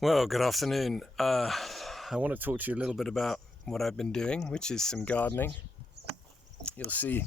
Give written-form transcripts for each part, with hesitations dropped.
Well, good afternoon. I want to talk to you a little bit about what I've been doing, which is some gardening. You'll see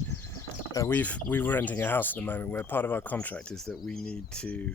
we're renting a house at the moment where part of our contract is that we need to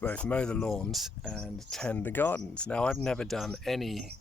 both mow the lawns and tend the gardens. Now, I've never done any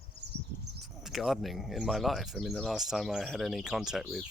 gardening in my life. I mean, the last time I had any contact with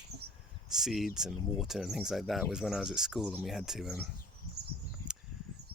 seeds and water and things like that was when I was at school and we had to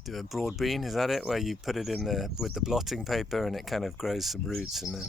do a broad bean. Is that it? Where you put it in with the blotting paper and it kind of grows some roots and then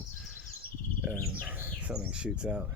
something shoots out.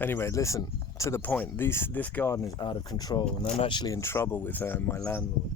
Anyway, listen, to the point. This garden is out of control and I'm actually in trouble with my landlord.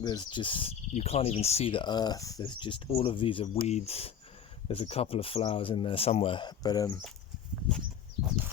There's just, you can't even see the earth. There's just, all of these are weeds. There's a couple of flowers in there somewhere, but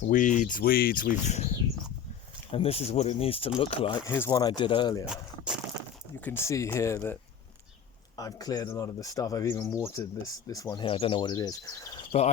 weeds, and this is what it needs to look like. Here's one I did earlier. You can see here that I've cleared a lot of the stuff. I've even watered this one here. I don't know what it is. But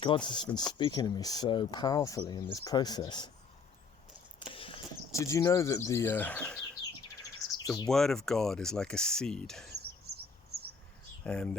God's just been speaking to me so powerfully in this process. Did you know that the Word of God is like a seed? And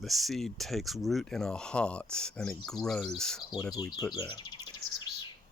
the seed takes root in our hearts and it grows whatever we put there.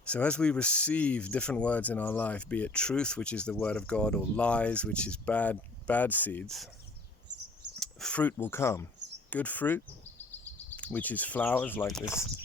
So as we receive different words in our life, be it truth, which is the word of God, or lies, which is bad seeds, fruit will come. Good fruit, which is flowers like this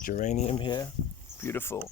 geranium here, beautiful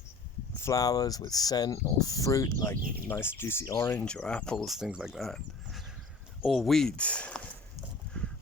flowers with scent, or fruit like nice juicy orange or apples, things like that. Or weeds.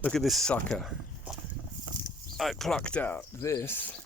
Look at this sucker. I plucked out. This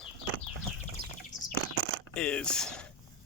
is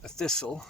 a thistle,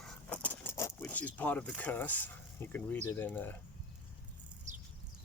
which is part of the curse. You can read it in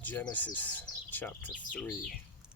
Genesis chapter 3,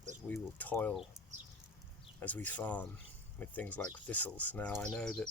that we will toil as we farm with things like thistles. Now I know that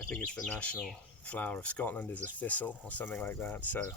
I think it's the national flower of Scotland is a thistle or something like that, so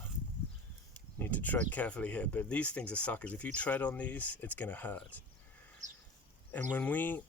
need to tread carefully here, but these things are suckers. If you tread on these, it's going to hurt. And when we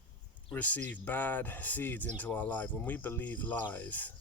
receive bad seeds into our life, when we believe lies,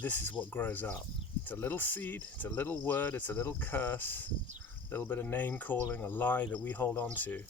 this is what grows up. It's a little seed, it's a little word, it's a little curse, a little bit of name calling, a lie that we hold on to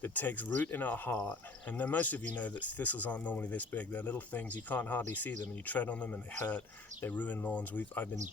that takes root in our heart. And then most of you know that thistles aren't normally this big. They're little things, you can't hardly see them, and you tread on them and they hurt, they ruin lawns. I've been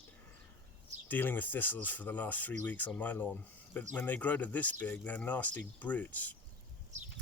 dealing with thistles for the last 3 weeks on my lawn, but when they grow to this big, they're nasty brutes.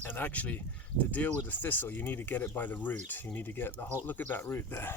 And actually, to deal with the thistle, you need to get it by the root. You need to get the whole, look at that root there.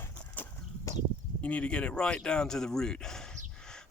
You need to get it right down to the root.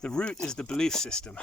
The root is the belief system.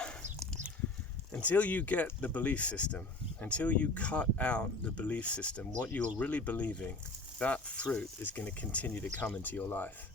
Until you get the belief system, until you cut out the belief system, what you're really believing, that fruit is going to continue to come into your life.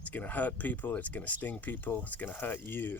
It's going to hurt people, it's going to sting people, it's going to hurt you.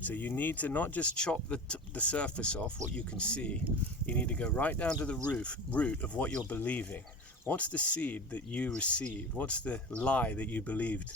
So you need to not just chop the surface off, what you can see. You need to go right down to the root of what you're believing. What's the seed that you received? What's the lie that you believed?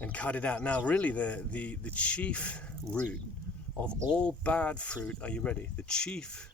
And cut it out. Now really the chief root of all bad fruit, are you ready? The chief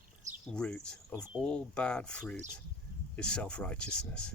root of all bad fruit is self-righteousness.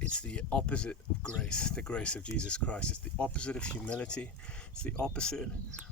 It's the opposite of grace, the grace of Jesus Christ. It's the opposite of humility. It's the opposite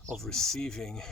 of receiving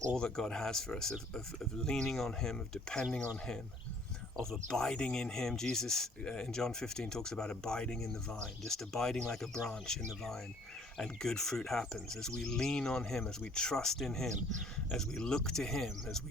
all that God has for us, of leaning on Him, of depending on Him, of abiding in Him. Jesus in John 15 talks about abiding in the vine, just abiding like a branch in the vine, and good fruit happens as we lean on Him, as we trust in Him, as we look to Him, as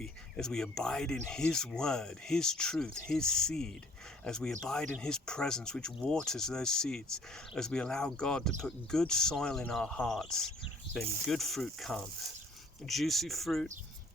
we abide in His word, His truth, His seed, as we abide in His presence, which waters those seeds, as we allow God to put good soil in our hearts, then good fruit comes. Juicy fruit,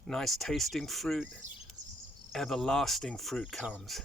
nice tasting fruit, everlasting fruit comes.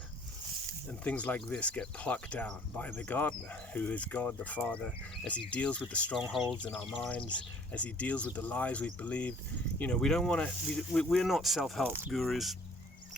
And things like this get plucked out by the gardener, who is God the Father, as He deals with the strongholds in our minds, as He deals with the lies we've believed. You know, we don't want to, we're not self-help gurus.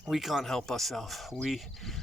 We can't help ourselves.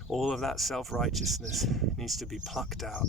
All of that self-righteousness needs to be plucked out,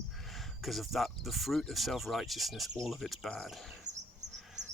because of that, the fruit of self-righteousness, all of it's bad.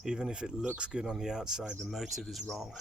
Even if it looks good on the outside, the motive is wrong.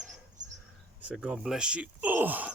So God bless you. Oh,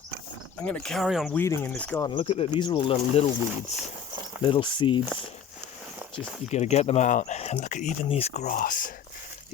I'm going to carry on weeding in this garden. Look at that. These are all little weeds, little seeds. Just, you got to get them out. And look at even these grass.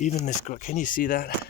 Even this, can you see that?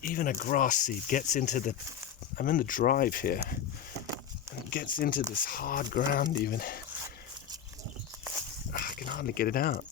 Even a grass seed gets into the, I'm in the drive here, and it gets into this hard ground even. I can hardly get it out.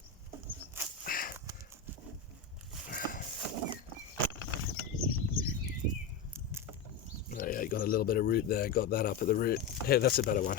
Oh yeah, got a little bit of root there, got that up at the root. Here, that's a better one.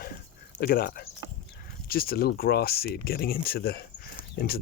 Look at that. Just a little grass seed getting into the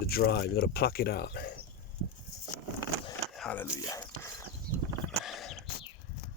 drive. You've got to pluck it out. Hallelujah.